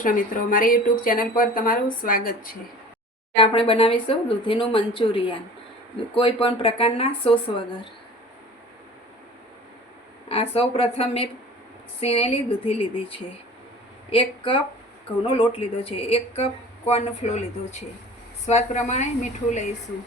કૃષ્ણ મિત્રો, મારી YouTube channel પર તમારું સ્વાગત છે. આપણે બનાવીશું દૂધીનું મંચુરિયન, કોઈ પણ પ્રકારના સોસ વગર. આ સૌ પ્રથમ મેં સીણેલી દૂધી લીધી છે. 1 કપ ઘઉંનો લોટ લીધો છે. 1 કપ કોર્નફ્લોર લીધો છે. સ્વાદ પ્રમાણે મીઠું લઈશું.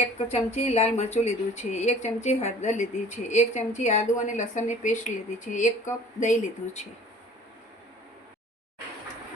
1 ચમચી લાલ મરચું લીધું છે. 1 ચમચી હળદર લીધી છે. 1 ચમચી આદુ અને લસણની પેસ્ટ લીધી છે. 1 કપ દહીં લીધું છે.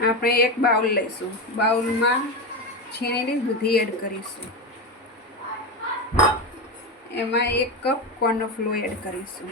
આપણે એક બાઉલ લઈશું. બાઉલમાં છીણેલી દૂધી એડ કરીશું. એમાં 1 કપ કોર્નફ્લોર એડ કરીશું.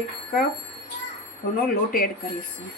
1 કપ ઘઉંનો લોટ એડ કરીશું.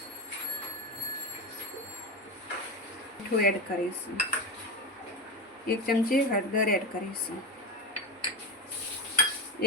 મીઠું એડ કરીશું. 1 ચમચી હળદર એડ કરીશું.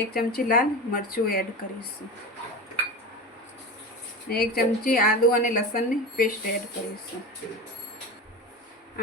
1 ચમચી લાલ મરચું એડ કરીશું. 1 ચમચી આદુ અને લસણની પેસ્ટ એડ કરીશું.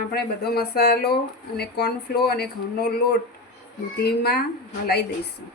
આપણે બધો મસાલો અને કોર્નફ્લોર અને ઘઉંનો લોટ દૂધીમાં હલાવી દઈશું.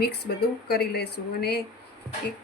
મિક્સ બધું કરી લઈશું અને એક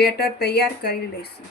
બેટર તૈયાર કરી લઈશું.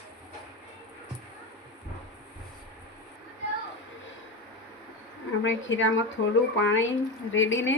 આપણે ખીરામાં થોડું પાણી રેડીને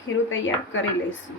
ખીરું તૈયાર કરી લઈશું.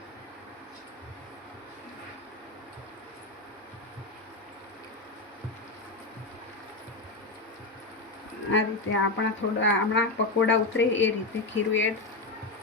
આ રીતે આપણા પકોડા ઉતરે એ રીતે ખીરું એડ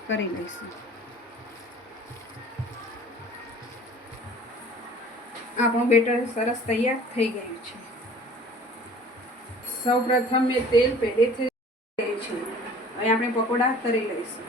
કરી લઈશું. આપણું બેટર સરસ તૈયાર થઈ ગયું છે. સૌ પ્રથમ મેં તેલ પહેલેથી ગયું છે. હવે આપણે પકોડા તળી લઈશું.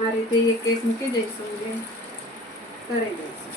આ રીતે એક એક મૂકી દઈશું અને તળી દઈશું.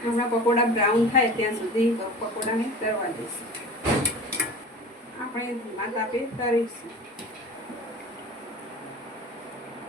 આપણા પકોડા બ્રાઉન થાય ત્યાં સુધી પકોડાને તળવા દઈશું. આપણે ધીમા તાપે તળીશું.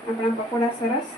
આપણા પકોડા સરસ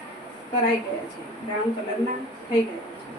તળાઈ ગયા છે, બ્રાઉન કલરના થઈ ગયા છે.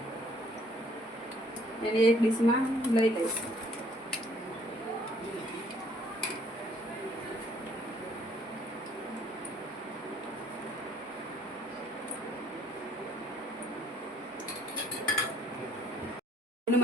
એને એક ડીશમાં લઈ લઈશું.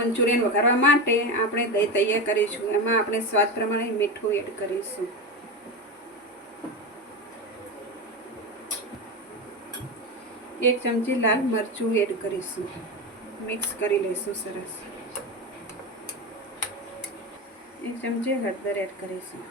મંચુરિયન વઘારવા માટે આપણે દહીં તૈયાર કરીશું. એમાં આપણે સ્વાદ પ્રમાણે મીઠું એડ કરીશું. એક ચમચી લાલ મરચું એડ કરીશું. મિક્સ કરી લઈશું સરસ. 1 ચમચી હળદર એડ કરીશું.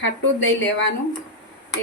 ખાટું દહીં લેવાનું,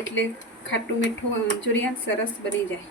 એટલે ખાટું મીઠું મંચુરિયન સરસ બની જાય.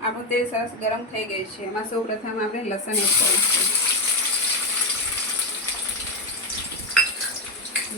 આપણું તેલ સરસ ગરમ થઈ ગયું છે. એમાં સૌ પ્રથમ આપણે લસણ એડ કરીશું.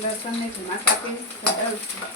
લસણને ધીમા તાપે તળાવીશું.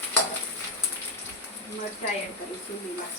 મરચાં એડ કરીશું લીલા.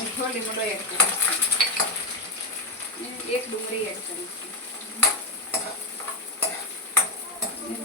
મીઠો લીમડો એડ કરીશું. એક ડુંગળી એડ કરીશું.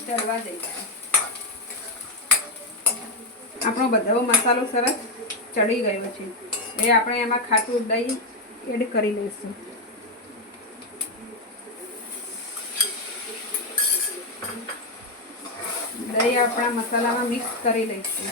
તળવા દઈશું. આપણો બધો મસાલો સરસ ચડી ગયો છે. એ આપણે એમાં ખાટું દહીં એડ કરી લઈશું. દહીં આપણા મસાલામાં મિક્સ કરી લઈશું.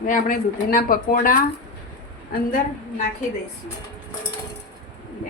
હવે આપણે દૂધીના પકોડા અંદર નાખી દઈશું.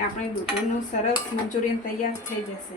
આપણે દૂધીનું સરસ મંચુરિયન તૈયાર થઈ જશે.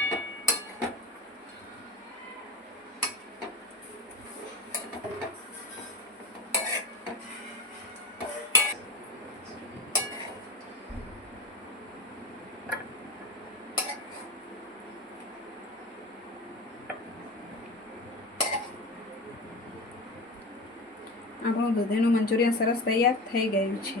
આપણું દૂધીનું મંચુરિયન સરસ તૈયાર થઈ ગયું છે.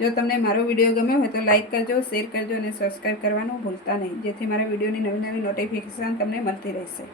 જો તમને મારો વિડીયો ગમ્યો હોય તો લાઈક કરજો, શેર કરજો અને સબસ્ક્રાઈબ કરવાનું ભૂલતા નહીં, જેથી મારા વિડીયોની નવી નવી નોટિફિકેશન તમને મળતી રહેશે.